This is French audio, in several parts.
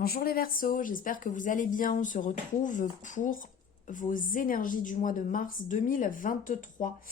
Bonjour les Verseaux, j'espère que vous allez bien. On se retrouve pour vos énergies du mois de mars 2023.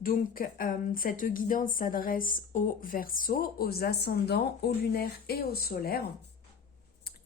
Donc cette guidance s'adresse aux Verseaux, aux ascendants, aux lunaires et aux solaires.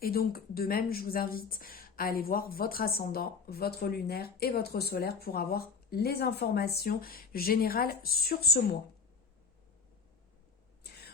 Et donc de même, je vous invite à aller voir votre ascendant, votre lunaire et votre solaire pour avoir les informations générales sur ce mois.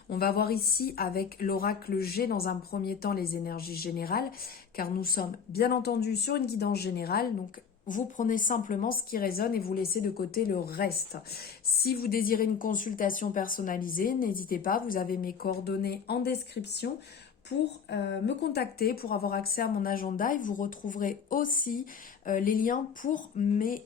On va voir ici avec l'oracle G dans un premier temps les énergies générales, car nous sommes bien entendu sur une guidance générale, donc vous prenez simplement ce qui résonne et vous laissez de côté le reste. Si vous désirez une consultation personnalisée, n'hésitez pas, vous avez mes coordonnées en description pour me contacter, pour avoir accès à mon agenda, et vous retrouverez aussi les liens pour mes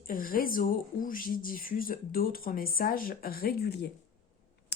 réseaux où j'y diffuse d'autres messages réguliers.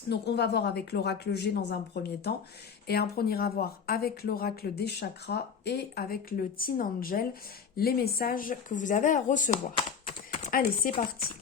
Donc on va voir avec l'oracle G dans un premier temps et après on ira voir avec l'oracle des chakras et avec le Teen Angel les messages que vous avez à recevoir. Allez, c'est parti.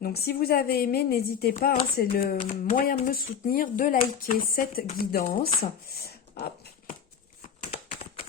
Donc si vous avez aimé, n'hésitez pas, hein, c'est le moyen de me soutenir, de liker cette guidance. Hop.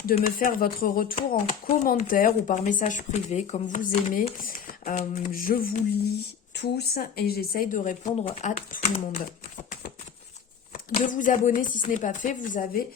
De me faire votre retour en commentaire ou par message privé comme vous aimez. Je vous lis tous et j'essaye de répondre à tout le monde. De vous abonner si ce n'est pas fait, vous avez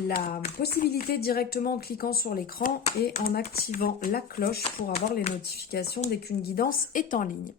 la possibilité directement en cliquant sur l'écran et en activant la cloche pour avoir les notifications dès qu'une guidance est en ligne.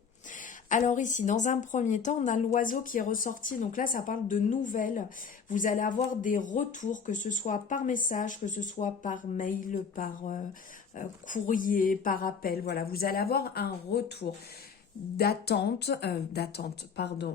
Alors ici, dans un premier temps, on a l'oiseau qui est ressorti. Donc là, ça parle de nouvelles. Vous allez avoir des retours, que ce soit par message, que ce soit par mail, par courrier, par appel. Voilà, vous allez avoir un retour d'attente,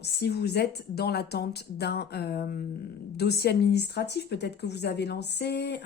si vous êtes dans l'attente d'un dossier administratif, peut-être que vous avez lancé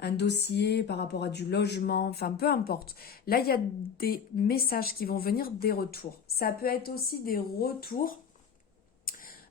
un dossier par rapport à du logement, enfin peu importe. Là, il y a des messages qui vont venir, des retours. Ça peut être aussi des retours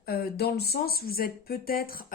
dans le sens où vous êtes peut-être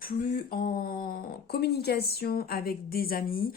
plus en communication avec des amis,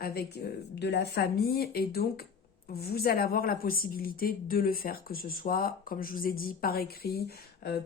avec de la famille, et donc vous allez avoir la possibilité de le faire, que ce soit, comme je vous ai dit, par écrit,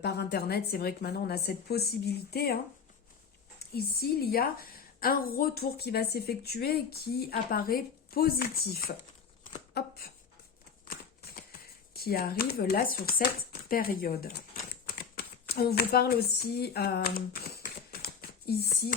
par internet. C'est vrai que maintenant on a cette possibilité, hein. Ici, il y a un retour qui va s'effectuer et qui apparaît positif. Hop, qui arrive là sur cette période. On vous parle aussi ici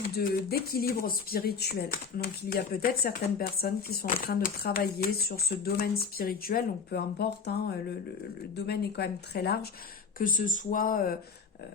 d'équilibre spirituel. Donc il y a peut-être certaines personnes qui sont en train de travailler sur ce domaine spirituel, donc peu importe, hein, le domaine est quand même très large, que ce soit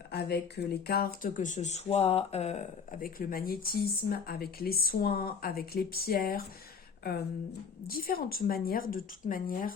avec les cartes, que ce soit avec le magnétisme, avec les soins, avec les pierres, différentes manières de toute manière,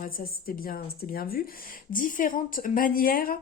ouais, ça c'était bien vu, différentes manières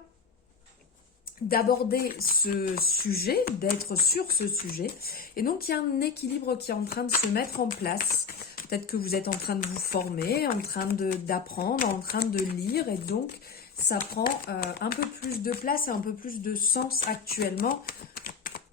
d'aborder ce sujet, d'être sur ce sujet. Et donc, il y a un équilibre qui est en train de se mettre en place. Peut-être que vous êtes en train de vous former, en train d'apprendre, en train de lire. Et donc, ça prend un peu plus de place et un peu plus de sens actuellement.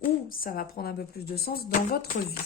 Ou ça va prendre un peu plus de sens dans votre vie.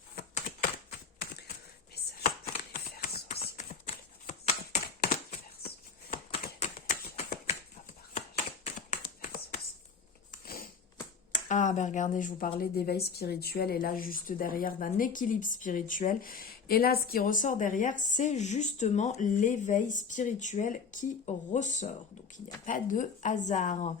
Ah ben regardez, je vous parlais d'éveil spirituel et là juste derrière d'un équilibre spirituel. Et là ce qui ressort derrière, c'est justement l'éveil spirituel qui ressort. Donc il n'y a pas de hasard.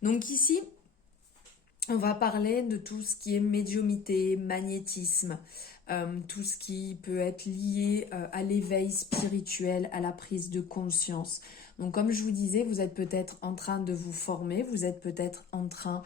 Donc ici, on va parler de tout ce qui est médiumité, magnétisme, tout ce qui peut être lié à l'éveil spirituel, à la prise de conscience. Donc comme je vous disais, vous êtes peut-être en train de vous former, vous êtes peut-être en train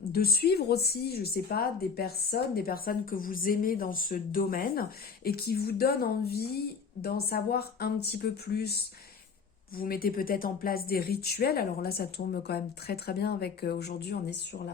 de suivre aussi, je ne sais pas, des personnes que vous aimez dans ce domaine et qui vous donnent envie d'en savoir un petit peu plus. Vous mettez peut-être en place des rituels. Alors là, ça tombe quand même très très bien avec aujourd'hui, on est sur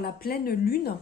la pleine lune.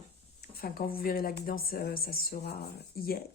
Enfin, quand vous verrez la guidance, ça sera hier.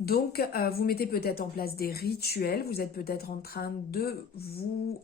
Donc, vous mettez peut-être en place des rituels. Vous êtes peut-être en train de vous,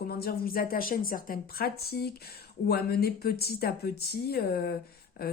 vous attacher à une certaine pratique ou à mener petit à petit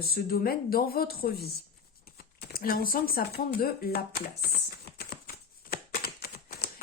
ce domaine dans votre vie. Là, on sent que ça prend de la place.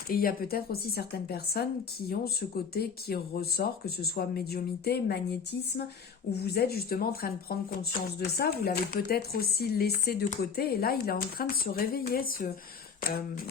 Et il y a peut-être aussi certaines personnes qui ont ce côté qui ressort, que ce soit médiumnité, magnétisme, où vous êtes justement en train de prendre conscience de ça. Vous l'avez peut-être aussi laissé de côté et là, il est en train de se réveiller,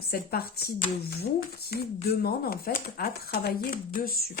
cette partie de vous qui demande en fait à travailler dessus.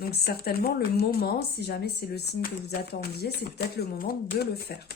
Donc certainement le moment, si jamais c'est le signe que vous attendiez, c'est peut-être le moment de le faire.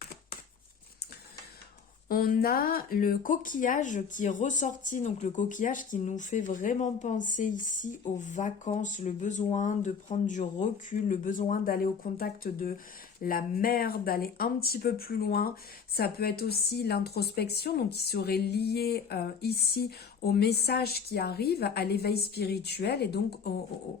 On a le coquillage qui est ressorti, donc le coquillage qui nous fait vraiment penser ici aux vacances, le besoin de prendre du recul, le besoin d'aller au contact de la mer, d'aller un petit peu plus loin. Ça peut être aussi l'introspection, donc qui serait lié ici au message qui arrive, à l'éveil spirituel et donc au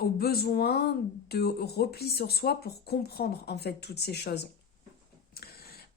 besoin de repli sur soi pour comprendre en fait toutes ces choses.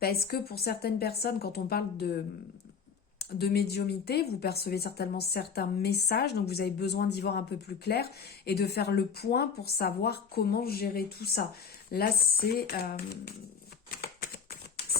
Parce que pour certaines personnes, quand on parle de médiumnité, vous percevez certainement certains messages, donc vous avez besoin d'y voir un peu plus clair et de faire le point pour savoir comment gérer tout ça. Là, c'est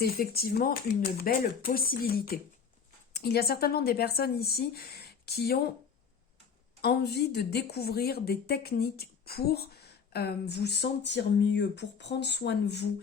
effectivement une belle possibilité. Il y a certainement des personnes ici qui ont envie de découvrir des techniques pour vous sentir mieux, pour prendre soin de vous.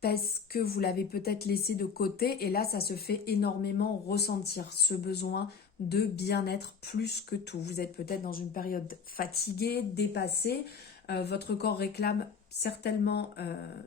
Parce que vous l'avez peut-être laissé de côté et là ça se fait énormément ressentir ce besoin de bien-être plus que tout. Vous êtes peut-être dans une période fatiguée, dépassée, votre corps réclame certainement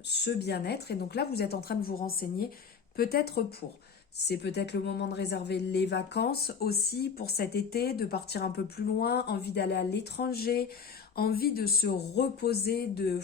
ce bien-être et donc là vous êtes en train de vous renseigner peut-être pour. C'est peut-être le moment de réserver les vacances aussi pour cet été, de partir un peu plus loin, envie d'aller à l'étranger, envie de se reposer, de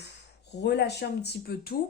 relâcher un petit peu tout.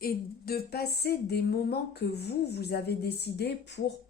Et de passer des moments que vous avez décidé pour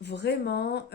vraiment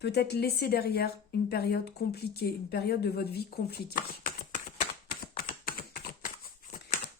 peut-être laisser derrière une période compliquée, une période de votre vie compliquée.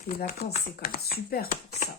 Les vacances, c'est quand même super pour ça.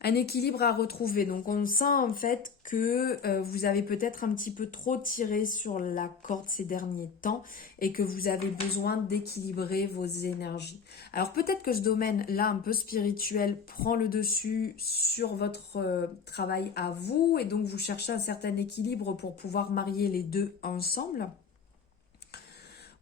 Un équilibre à retrouver. Donc on sent en fait que vous avez peut-être un petit peu trop tiré sur la corde ces derniers temps et que vous avez besoin d'équilibrer vos énergies. Alors peut-être que ce domaine-là un peu spirituel prend le dessus sur votre travail à vous et donc vous cherchez un certain équilibre pour pouvoir marier les deux ensemble.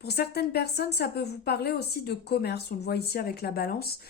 Pour certaines personnes, ça peut vous parler aussi de commerce. On le voit ici avec la balance.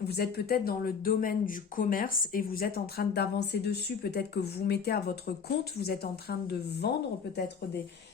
Vous êtes peut-être dans le domaine du commerce et vous êtes en train d'avancer dessus. Peut-être que vous mettez à votre compte, vous êtes en train de vendre peut-être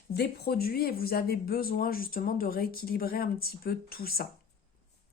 des produits et vous avez besoin justement de rééquilibrer un petit peu tout ça.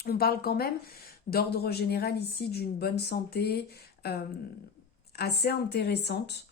On parle quand même d'ordre général ici d'une bonne santé assez intéressante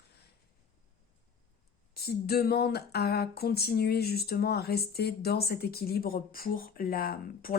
qui demande à continuer justement à rester dans cet équilibre pour la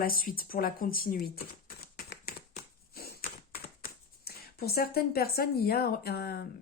suite, pour la continuité. Pour certaines personnes, il y a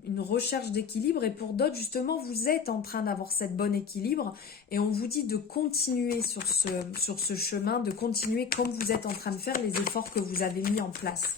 une recherche d'équilibre et pour d'autres, justement, vous êtes en train d'avoir cette bonne équilibre et on vous dit de continuer sur ce chemin, de continuer comme vous êtes en train de faire les efforts que vous avez mis en place.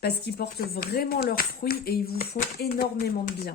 Parce qu'ils portent vraiment leurs fruits et ils vous font énormément de bien.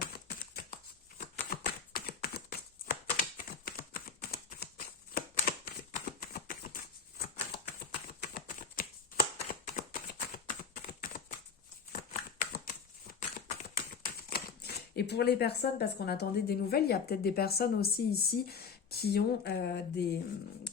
Et pour les personnes, parce qu'on attendait des nouvelles, il y a peut-être des personnes aussi ici qui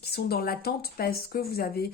sont dans l'attente parce que vous avez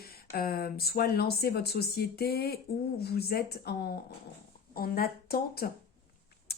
soit lancé votre société ou vous êtes en attente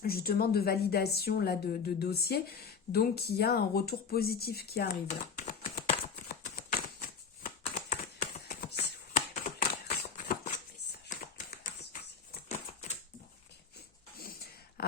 justement de validation là, de dossier. Donc il y a un retour positif qui arrive là.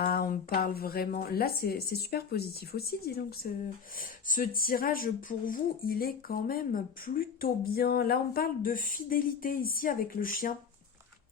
Ah, on parle vraiment... Là, c'est super positif aussi, dis donc. Ce tirage pour vous, il est quand même plutôt bien. Là, on parle de fidélité ici avec le chien.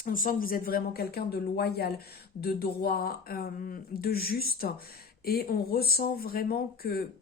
On sent que vous êtes vraiment quelqu'un de loyal, de droit, de juste. Et on ressent vraiment que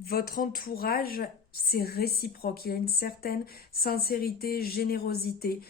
votre entourage, c'est réciproque. Il y a une certaine sincérité, générosité.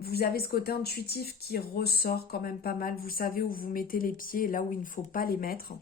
Vous avez ce côté intuitif qui ressort quand même pas mal. Vous savez où vous mettez les pieds et là où il ne faut pas les mettre.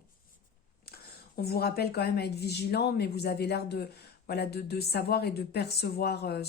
On vous rappelle quand même à être vigilant, mais vous avez l'air de, voilà, de savoir et de percevoir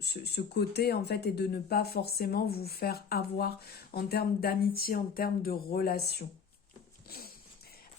ce côté en fait et de ne pas forcément vous faire avoir en termes d'amitié, en termes de relation.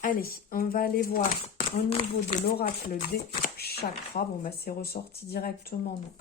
Allez, on va aller voir au niveau de l'oracle des chakras. Bon, bah c'est ressorti directement, donc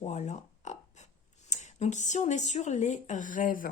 voilà. Hop. Donc ici, on est sur les rêves.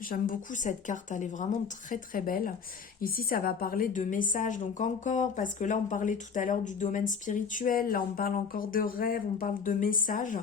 J'aime beaucoup cette carte, elle est vraiment très très belle. Ici, ça va parler de messages, donc encore, parce que là, on parlait tout à l'heure du domaine spirituel, là, on parle encore de rêves, on parle de messages.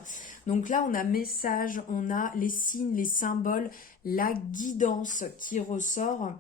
Donc là, on a messages, on a les signes, les symboles, la guidance qui ressort.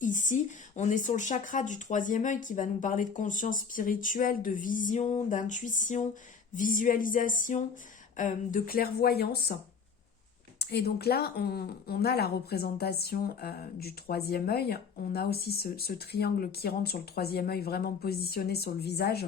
Ici, on est sur le chakra du troisième œil qui va nous parler de conscience spirituelle, de vision, d'intuition, visualisation, de clairvoyance. Et donc là, on a la représentation du troisième œil. On a aussi ce triangle qui rentre sur le troisième œil, vraiment positionné sur le visage.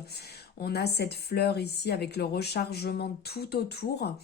On a cette fleur ici avec le rechargement tout autour.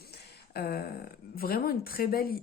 Vraiment une très belle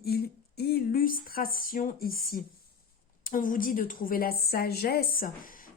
illustration ici. On vous dit de trouver la sagesse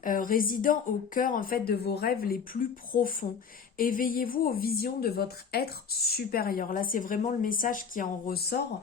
résidant au cœur en fait de vos rêves les plus profonds. Éveillez-vous aux visions de votre être supérieur. Là, c'est vraiment le message qui en ressort,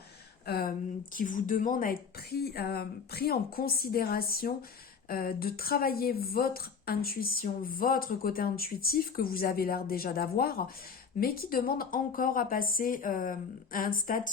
qui vous demande à être pris en considération, de travailler votre intuition, votre côté intuitif que vous avez l'air déjà d'avoir, mais qui demande encore à passer à un stade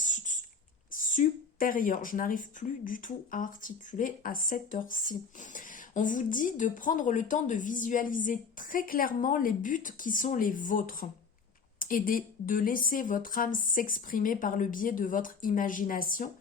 supérieur. Je n'arrive plus du tout à articuler à cette heure-ci. On vous dit de prendre le temps de visualiser très clairement les buts qui sont les vôtres et de laisser votre âme s'exprimer par le biais de votre imagination.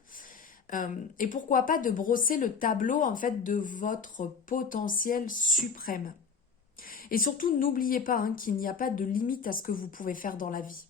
Et pourquoi pas de brosser le tableau en fait de votre potentiel suprême. Et surtout, n'oubliez pas qu'il n'y a pas de limite à ce que vous pouvez faire dans la vie.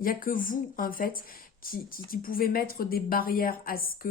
Il n'y a que vous, en fait, qui pouvez mettre des barrières à ce que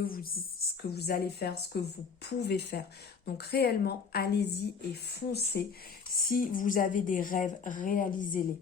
vous allez faire, ce que vous pouvez faire. Donc réellement, allez-y et foncez. Si vous avez des rêves, réalisez-les.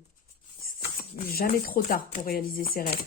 Jamais trop tard pour réaliser ces rêves.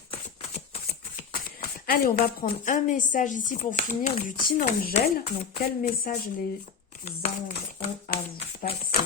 Allez, on va prendre un message ici pour finir du Teen Angel. Donc, quel message les anges ont à vous passer?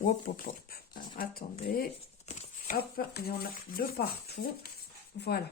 Hop, hop, hop. Alors, attendez. Hop, il y en a de partout. Voilà.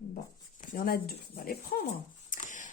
Bon, il y en a deux. On va les prendre.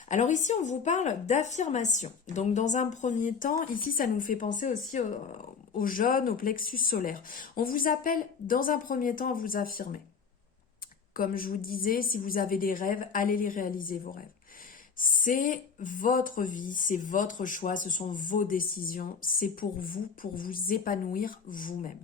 Alors ici, on vous parle d'affirmation. Donc dans un premier temps, ici, ça nous fait penser aussi aux jeunes, au plexus solaire. On vous appelle dans un premier temps à vous affirmer. Comme je vous disais, si vous avez des rêves, allez les réaliser, vos rêves. C'est votre vie, c'est votre choix, ce sont vos décisions, c'est pour vous épanouir vous-même.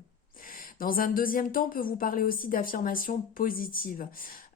Dans un deuxième temps, on peut vous parler aussi d'affirmations positives.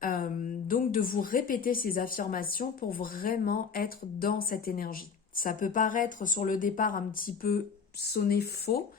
Donc de vous répéter ces affirmations pour vraiment être dans cette énergie. Ça peut paraître sur le départ un petit peu sonner faux,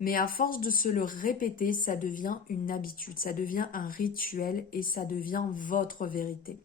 mais à force de se le répéter, ça devient une habitude, ça devient un rituel et ça devient votre vérité.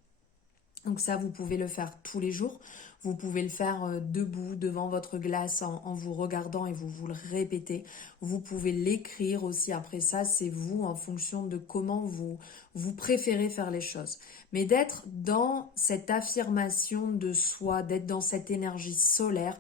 Donc ça, vous pouvez le faire tous les jours. Vous pouvez le faire debout devant votre glace en vous regardant et vous le répétez. Vous pouvez l'écrire aussi. Après ça, c'est vous en fonction de comment vous préférez faire les choses. Mais d'être dans cette affirmation de soi, d'être dans cette énergie solaire,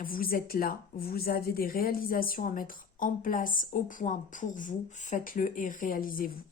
vous êtes là. Vous avez des réalisations à mettre en place au point pour vous. Faites-le et réalisez-vous.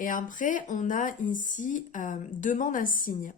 Et après, on a ici, demande un signe.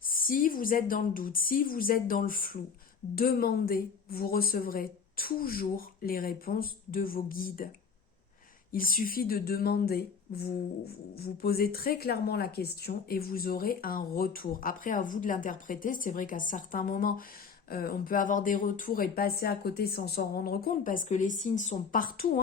Si vous êtes dans le doute, si vous êtes dans le flou, demandez, vous recevrez toujours les réponses de vos guides. Il suffit de demander, vous posez très clairement la question et vous aurez un retour. Après, à vous de l'interpréter. C'est vrai qu'à certains moments, on peut avoir des retours et passer à côté sans s'en rendre compte parce que les signes sont partout.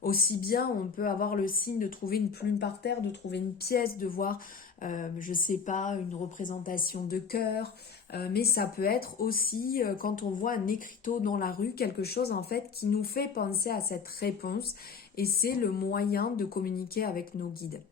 Aussi bien, on peut avoir le signe de trouver une plume par terre, de trouver une pièce, de voir, je sais pas, une représentation de cœur. Mais ça peut être aussi quand on voit un écriteau dans la rue, quelque chose en fait qui nous fait penser à cette réponse. Et c'est le moyen de communiquer avec nos guides.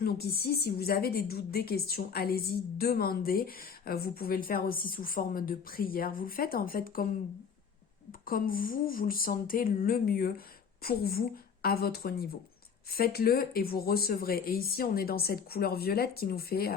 Donc ici, si vous avez des doutes, des questions, allez-y, demandez. Vous pouvez le faire aussi sous forme de prière. Vous le faites en fait comme vous le sentez le mieux pour vous à votre niveau. Faites-le et vous recevrez. Et ici, on est dans cette couleur violette qui nous fait,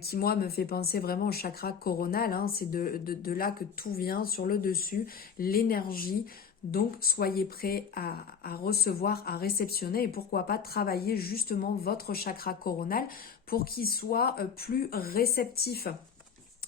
qui moi me fait penser vraiment au chakra coronal. Hein. C'est de là que tout vient sur le dessus, l'énergie. Donc, soyez prêts à recevoir, à réceptionner et pourquoi pas travailler justement votre chakra coronal pour qu'il soit plus réceptif.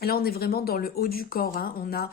Là, on est vraiment dans le haut du corps. Hein. On a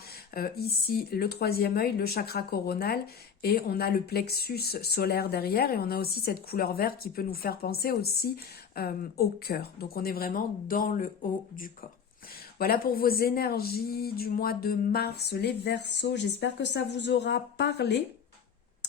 ici le troisième œil, le chakra coronal, et on a le plexus solaire derrière. Et on a aussi cette couleur verte qui peut nous faire penser aussi au cœur. Donc, on est vraiment dans le haut du corps. Voilà pour vos énergies du mois de mars, les Verseaux. J'espère que ça vous aura parlé.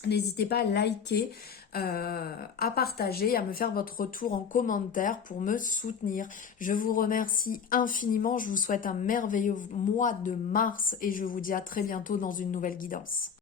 N'hésitez pas à liker, à partager, à me faire votre retour en commentaire pour me soutenir. Je vous remercie infiniment. Je vous souhaite un merveilleux mois de mars et je vous dis à très bientôt dans une nouvelle guidance.